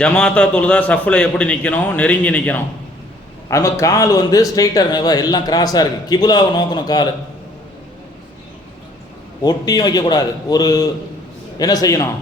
ஜமாத்தா தொழுதா சஃபில் எப்படி நிற்கணும், நெருங்கி நிற்கணும். அது மாதிரி கால் வந்து ஸ்ட்ரெயிட்டாக எல்லாம் கிராஸாக இருக்குது, கிபுலாவை நோக்கணும். கால் ஒட்டியும் வைக்கக்கூடாது. ஒரு என்ன செய்யணும்,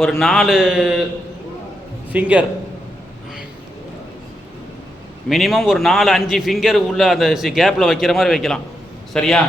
ஒரு 4 ஃபிங்கர் மினிமம், ஒரு 4-5 ஃபிங்கர் உள்ள அந்த கேப்பில் வைக்கிற மாதிரி வைக்கலாம். சரியா?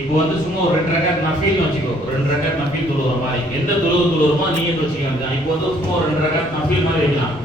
இப்போ வந்து சும்மா ஒரு 2 ரக்காத் நஃபீல் வச்சுக்கோ. 2 ரக்காத் நஃபீல் தொழுகிற மாதிரி எந்த தொழுகிறோமோ நீங்க வச்சுக்கோங்க. இப்போ வந்து சும்மா ஒரு 2 ரக்காத் நஃபீல் மாதிரி வைக்கலாம்.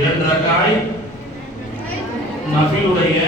2 ரக்காய் நஃபீலுடைய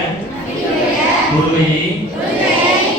தொழுகையை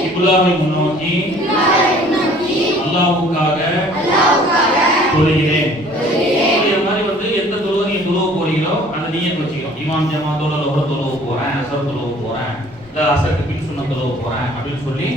கிப்லாவை முன்னோக்கி அல்லாஹ்வுக்காக தொழுகிறேன். இதே மாதிரி வந்து எந்த தொழுகை நீங்க தொழுவ போறீங்களோ அதை நீயத் வச்சுக்கோ. இமாம் ஜமாத்தோட தொழுவ போறேன், அசர் தொழுவ போறேன், இல்லை அசருக்கு பின் சுன்னத் தொழுவ போறேன் அப்படின்னு சொல்லி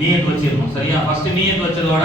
நீயத் வச்சிடணும். சரியா? ஃபர்ஸ்ட் நீயத் வச்சதோட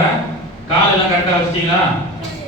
கால் எல்லாம் கரெக்டா வச்சிட்டீங்களா?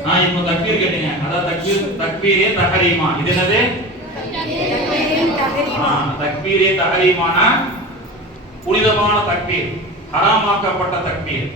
நான் இப்போ தக்பீர் கேட்டீங்க, அதாவது தக்பீரே தஹரீமா. இது என்னது? தக்பீரே தஹரீமானா புனிதமான தக்பீர், ஹராமாக்கப்பட்ட தக்பீர்.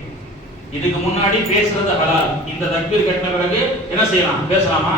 இதுக்கு முன்னாடி பேசுறது ஹலால். இந்த தக்பீர் கட்டின பிறகு என்ன செய்யலாம்? பேசலாமா?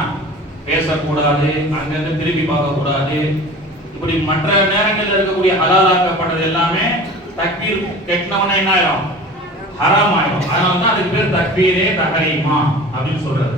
பேசக்கூடாது, அங்கங்க திரும்பி பார்க்க கூடாது. இப்படி மற்ற நேரங்களில் இருக்கக்கூடிய ஹலாலாக்கப்பட்டது எல்லாமே தக்பீர் கட்டினவன என்ன ஆயிடும்? ஹராம் ஆயிடும். அதனால தான் அதுக்கு பேர் தக்பீரே தஹரீமா அப்படின்னு சொல்றது.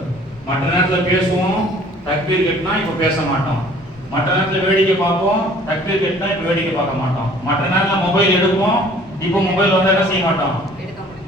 மற்ற நேரத்தில் பேசுவோம், தக்பீர் கட்டினா இப்ப பேச மாட்டோம். மற்ற நேரத்தில் வேடிக்கை பார்ப்போம், தக்பீர் கட்டினா இப்ப வேடிக்கை பார்க்க மாட்டோம். மற்ற நேரத்தில் மொபைல் எடுப்போம், இப்போ மொபைல் வந்தா என்ன செய்ய மாட்டோம்?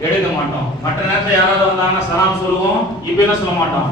எடுக்க மாட்டோம். மற்ற நேரத்தில் யாராவது வந்தாங்கன்னா சலாம் சொல்லுவோம், இப்ப என்ன சொல்ல மாட்டோம்?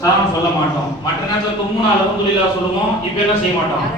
சலாம் சொல்ல மாட்டோம். மற்ற நேரத்தில் தும்முனா அல்ஹம்துலில்லாஹ் சொல்லுவோம், இப்ப என்ன செய்ய மாட்டோம்?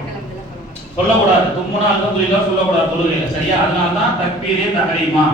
சொல்லக்கூடாது. தும்முனா அல்ஹம்துலில்லாஹ் சொல்லக்கூடாது தொழுகையில. சரியா? அதனால தான் தக்பீரே தஹரீமா,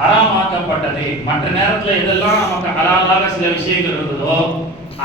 ஹராமாக்கப்பட்டது. மற்ற நேரத்தில் எதெல்லாம் நமக்கு ஹலாலாக சில விஷயங்கள் இருந்ததோ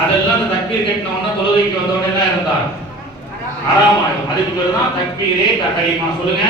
அதெல்லாம் அந்த தக்பீர் கட்டினவன தொழுகைக்கு வந்தவன என்ன இருந்தால் ஹராமாயிடும். அதுக்கு பேர் தான் தக்பீரே தஹரீமா. சொல்லுங்க,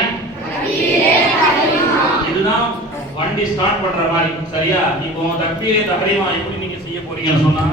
இதுதான் வண்டி ஸ்டார்ட் பண்ற மாதிரி. சரியா? இப்போ தக்பீரே தஹரீமா எப்படி நீங்க செய்ய போறீங்கன்னு சொன்னா,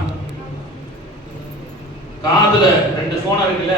காதுல 2 சோனை இருக்குல்ல,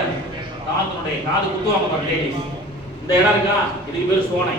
காது குத்துவாங்க பாருங்க லேடிஸ், இந்த இடம் இருக்கா, இதுக்கு பேர் சோனை.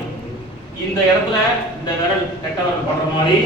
இந்த இடத்துல இந்த விரல் கட்ட விரல் பண்ற மாதிரி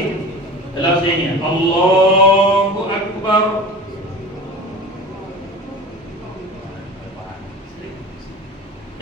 எல்லாம் செய்யுங்க. அல்லாஹு அக்பர்.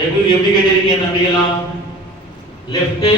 எப்படி கேட்டிருக்கீங்க தம்பிகளா? லெஃப்ட்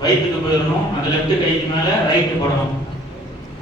வயிற்றுக்கு போயிடணும், அந்த லெஃப்ட் கைக்கு மேல ரைட் படணும்.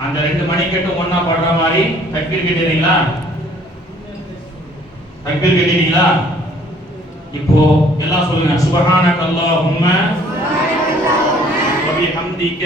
அந்த 2 மணிக்கட்டும் ஒன்னா படுற மாதிரி தக்பீர் கேட்டீங்களா? தக்பீர் கேட்டீங்களா? இப்போ எல்லாம் சொல்லுங்க. சுப்ஹானக அல்லாஹும்ம வ பிஹம்திக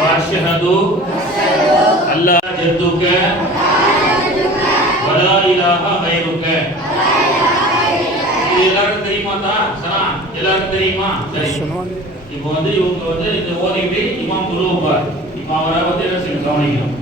வ அஷ்ஹது அல்லா ஜத்துக வ லா இலாஹா கைருக. எல்லாரும் தெரியுமா? சலாம் எல்லாரும் தெரியுமா? சரி. இப்போ வந்து இவங்க வந்து இந்த ஓதிட்டு இமாம் தொழுவார். இப்போ அவரை வந்து என்ன செய்யணும்? கவனிக்கணும்.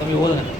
தம்பி ஓதுங்க.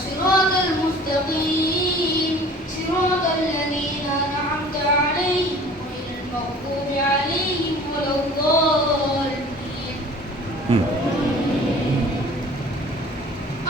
صراط المستقيم صراط الذين أنعمت عليهم غير المغضوب عليهم ولا الضالين.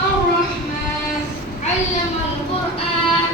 الرحمن علم القرآن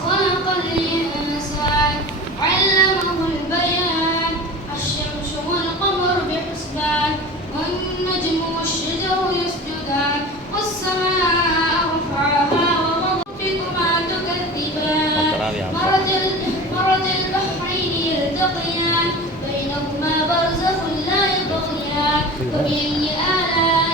خلق الإنسان علمه البيان الشمس والقمر بحسبان والنجم والشجر يسجدان والسماء رفعها وربكما تكذبان مرج البحرين يلتقيان بينهما برزخ لا يبغيان فبأي آلاء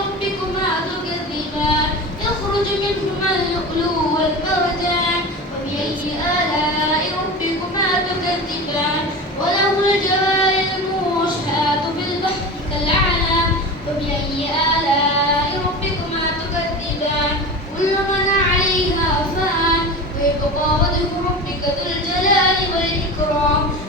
ربكما تكذبان يخرج منهما اللؤلؤ والمرجان فبأي آلاء ربكما تكذبان وله الجوار المنشآت في البحر كالأعلام فبأي آلاء ربكما تكذبان كل من عليها فان ويبقى وجه ربك ذو الجلال والإكرام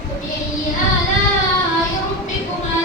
فبأي آلاء ربكما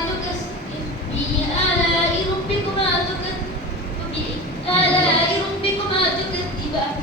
تكذبان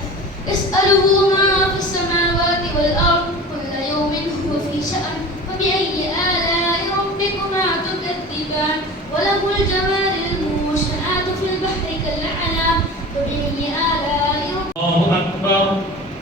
يسأله ما في السماوات والأرض كل يوم هو في شأن فبأي آلاء ربكما تكذبان وله الجوار المنشآت في البحر كالأعلام فبأي آلاء الله أكبر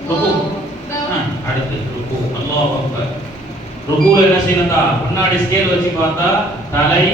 ருக்கு அடுத்து ருக்கு அல்லாஹ் அக்பர் ருக்குல என்ன செய்யணும்டா முன்னாடி ஸ்கேல் வச்சு பார்த்தா தலை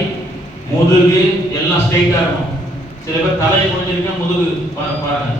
முதுகு எல்லாம் ஸ்ட்ரைட்டா இருக்கும் சில பேர் தலை குனிஞ்சிருக்க முதுகு பாருங்க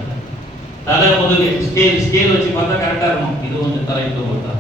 தலை முதுகு ஸ்கேல் வச்சு பார்த்தா கரெக்டா இருக்கும் இது கொஞ்சம் தலை போட்டா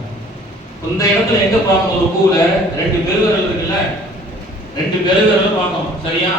இந்த இடத்துல எங்க பார்க்கணும் ருக்குல ரெண்டு பெருவிரல் இருக்குல்ல ரெண்டு பெருவிரல் பார்க்கணும் சரியா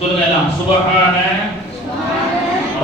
சொல்லுங்க எல்லாம் சுப்ஹான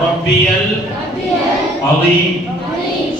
ரப்பியல் அஸீம்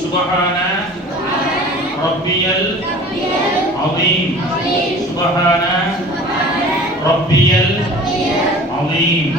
சுப்ஹான ரப்பியல் அஸீம் சுப்ஹான ரப்பியல் அஸீம்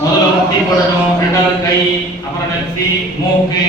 முதல்ல முட்டி போடணும் இரண்டாவது கை அப்புறம் நெத்தி மூக்கு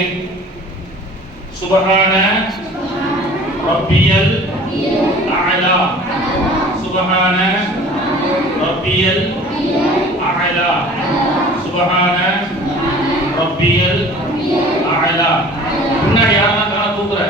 சுப்ஹான ரப்பியல் அலா சுப்ஹான ரப்பியல் அலா சுப்ஹான ரப்பியல் அலா முன்னாடி யாரெல்லாம் காலை தூக்குற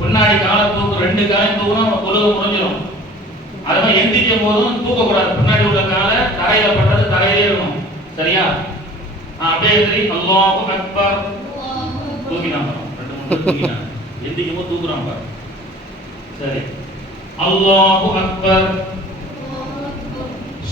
முன்னாடி காலை தூக்கு ரெண்டு காலையும் தூக்குனா நம்ம தொழுகை முடிஞ்சிடும் அதெல்லாம் எந்திக்கும் போதும் தூக்கக்கூடாது முன்னாடி உள்ள காலை தரையில பட்டது தரையிலே இருக்கணும் சரியா அப்படியே எந்திரி அல்லாஹு அக்பர் தூக்கினா ரெண்டு மூணு தூக்கினா எந்திக்கும் போது தூக்குறான் பாரு சரி அல்லாஹு அக்பர்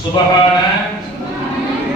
சுப்ஹான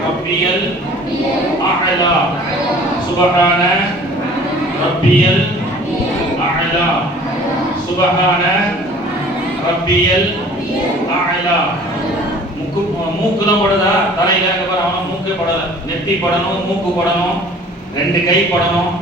ரப்பியல் அலா சுப்ஹான ரப்பியல் அலா சுப்ஹான ரப்பியல் அலா மூக்குலாம் படுதா தலையில அவன் மூக்கே படல நெத்தி படணும் மூக்கு படணும் ரெண்டு கை படணும்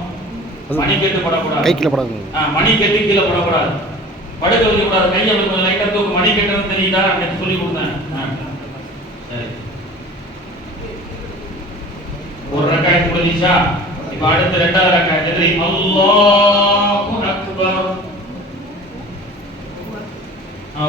மணிக்கட்டு படக்கூடாது கைக்குள்ள படாது மணிக்கட்டு கீழே படக்கூடாது படுக்க வைக்க கூடாது கையை கொஞ்சம் லைட்டா தூக்கு மணிக்கட்டுன்னு தெரியுதா அப்படின்னு சொல்லி கொடுத்தேன் சரி ஒரு ரக்காயத் முடிஞ்சிச்சா இப்ப அடுத்த ரெண்டாவது ரக்காயத் எதிரி அல்லாஹு அக்பர்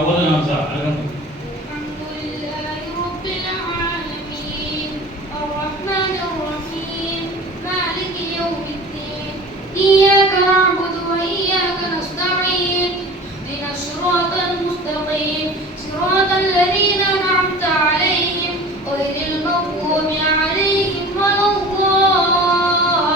ஓதுங்க சார் الحمد لله رب العالمين الرحمن الرحيم مالك يوم الدين إياك نعبد وإياك نستعين اهدنا الصراط المستقيم صراط الذين أنعمت عليهم غير المغضوب عليهم ولا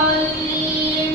الضالين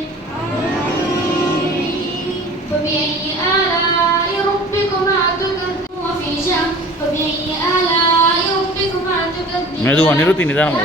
فبأي آلاء ربكما تكذبان وفي شأن فبأي آلاء ربكما تكذبان மெதுவா நிறுத்தி நிதானமா